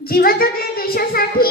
जीवन जगले देशासाठी,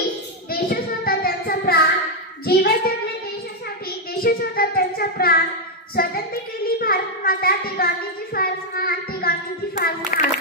देशच होता त्यांचा प्राण. जीवन जगले देशासाठी, देशच होता त्यांचा प्राण. स्वातंत्र्य केली भारत माता, ती गांधीजी फार महान, ती गांधीजी फार महान.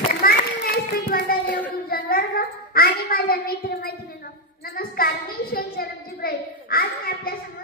सन्माननीय व्यासपीठ, वंदनीय गुरुजनवर्ग आणि माझ्या मित्र मैत्रिणींनो, नमस्कार. मी शेख जरमजी ब्रे. आज मी आपल्या समोर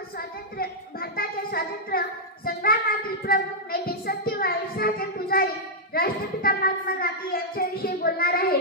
भारताच्या स्वातंत्र्य संग्रामातील प्रमुख नेते, सत्य व अहिंसाचे पुजारी राष्ट्रपिता महात्मा गांधी यांच्याविषयी बोलणार आहे.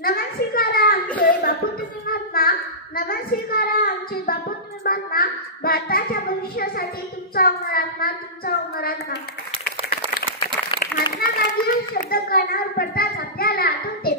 नमन स्वीकारा आमचे बापू तुम्ही महात्मा, नमन स्वीकारा आमचे बापू तुम्ही महात्मा. भारताच्या भविष्यासाठी तुमचा अमर आत्मा, तुमचा अमर आत्मा. महात्मा गांधी हा शब्द कानावर पडताच आपल्याला आठवते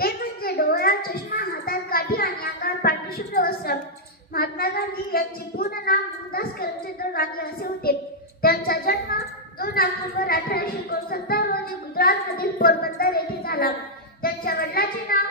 ते म्हणजे डोळ्यात चष्मा, हातात काठी आणि अंगावर पांढरशुभ्र वस्त्र. महात्मा गांधी यांचे पूर्ण नाव मोहनदास करमचंद गांधी असे होते. त्यांचा जन्म 2 ऑक्टोबर 1869 रोजी गुजरातमधील पोरबंदर येथे झाला. त्यांच्या वडिलांचे नाव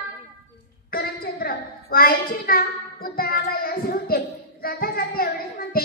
करमचंद्र व आईचे नाव पुतळाबाई असे होते. जाता जाता एवढेच म्हणते,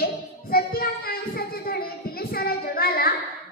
सत्य आणि अहिंसाचे धडे दिले साऱ्या जगाला,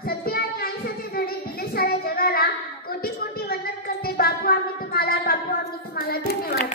सत्य आणि अहिंसाचे धडे दिले साऱ्या जगाला. कोटी कोटी वंदन करते बापू आम्ही तुम्हाला, बापू आम्ही तुम्हाला. धन्यवाद.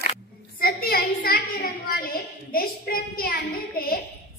सत्य अहिंसा के रखवाले, देश प्रेम के अंधे थे.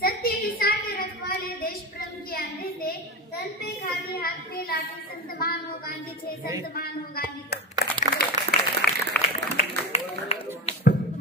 सत्य अहिंसा के रखवाले, देश प्रेम के अंधे थे. तन पे खादी, हाथ पे लाठी, संत महात्मा गांधी थे, संत महात्मा गांधी थे.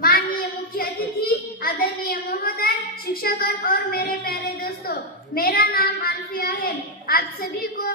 माननीय मुख्य अतिथि, आदरणीय महोदय, शिक्षकगण और मेरे प्यारे दोस्तों, मेरा नाम आल्फिया है. आप सभी को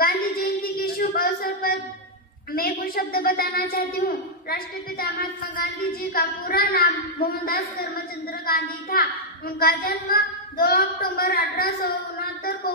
गांधी जयंती के शुभ अवसर पर मैं कुछ शब्द बताना चाहती हूँ. राष्ट्रपिता महात्मा गांधी जी का पूरा नाम मोहनदास करमचंद गांधी था. उनका जन्म 2 अक्टूबर 1869 को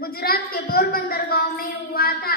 गुजरात के पोरबंदर गांव में हुआ था.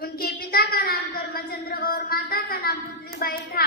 उनके पिता का नाम करमचंद्र और माता का नाम पुतलीबाई था.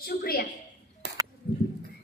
शुक्रिया.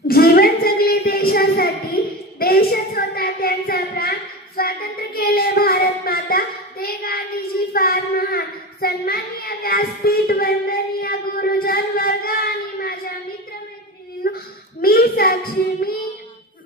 जीवन जगले देशासाठी, देशच होता त्यांचा प्राण. स्वातंत्र्य केले भारत माता, ते गांधीजी फार महान. सन्माननीय व्यासपीठ, वंदनीय गुरुजन वर्ग आणि माझ्या मित्र मैत्रिणींनो, मी साक्षी,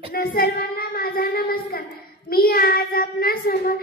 सर्वांना माझा नमस्कार. मी आज आपणासमोर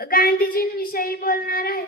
गांधीजींविषयी बोलणार आहे.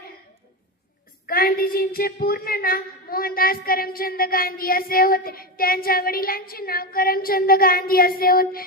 गांधीजींचे पूर्ण नाव मोहनदास करमचंद गांधी असे होते. त्यांच्या वडिलांचे नाव करमचंद गांधी असे होते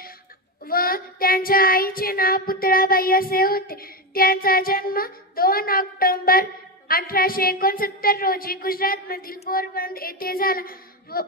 व त्यांच्या आईचे नाव पुतळाबाई असे होते. त्यांचा जन्म 2 ऑक्टोबर 1869 रोजी गुजरातमधील पोरबंदर येथे झाला.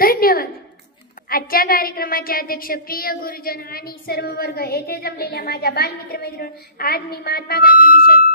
धन्यवाद. आजच्या कार्यक्रमाचे अध्यक्ष, प्रिय गुरुजन आणि सर्व वर्ग, येथे जमलेल्या माझ्या बालमित्र मैत्रिणी, आज मी महात्मा गांधींविषयी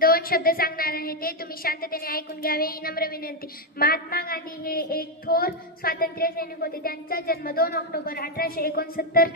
2 शब्द सांगणार आहे. ते तुम्ही शांततेने ऐकून घ्यावे ही नम्र विनंती. महात्मा गांधी हे एक थोर स्वातंत्र्य सैनिक होते. त्यांचा जन्म 2 ऑक्टोबर 1869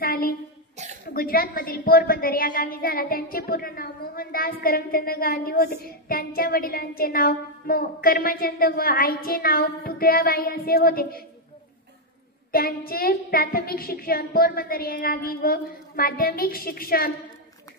साली गुजरातमधील पोरबंदर या गावी झाला. त्यांचे पूर्ण नाव मोहनदास करमचंद गांधी होते. त्यांच्या वडिलांचे नाव करमचंद व आईचे नाव पुतळाबाई असे होते. त्यांचे प्राथमिक शिक्षण पोरबंदर या गावी व माध्यमिक शिक्षण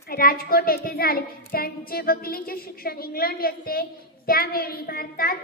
राजकोट येथे झाले. त्यांचे वकिलीचे शिक्षण इंग्लंड येथे, त्यावेळी भारतात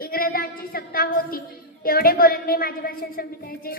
इंग्रजांची सत्ता होती. एवढे बोलून मी माझे भाषण संपवित आहे.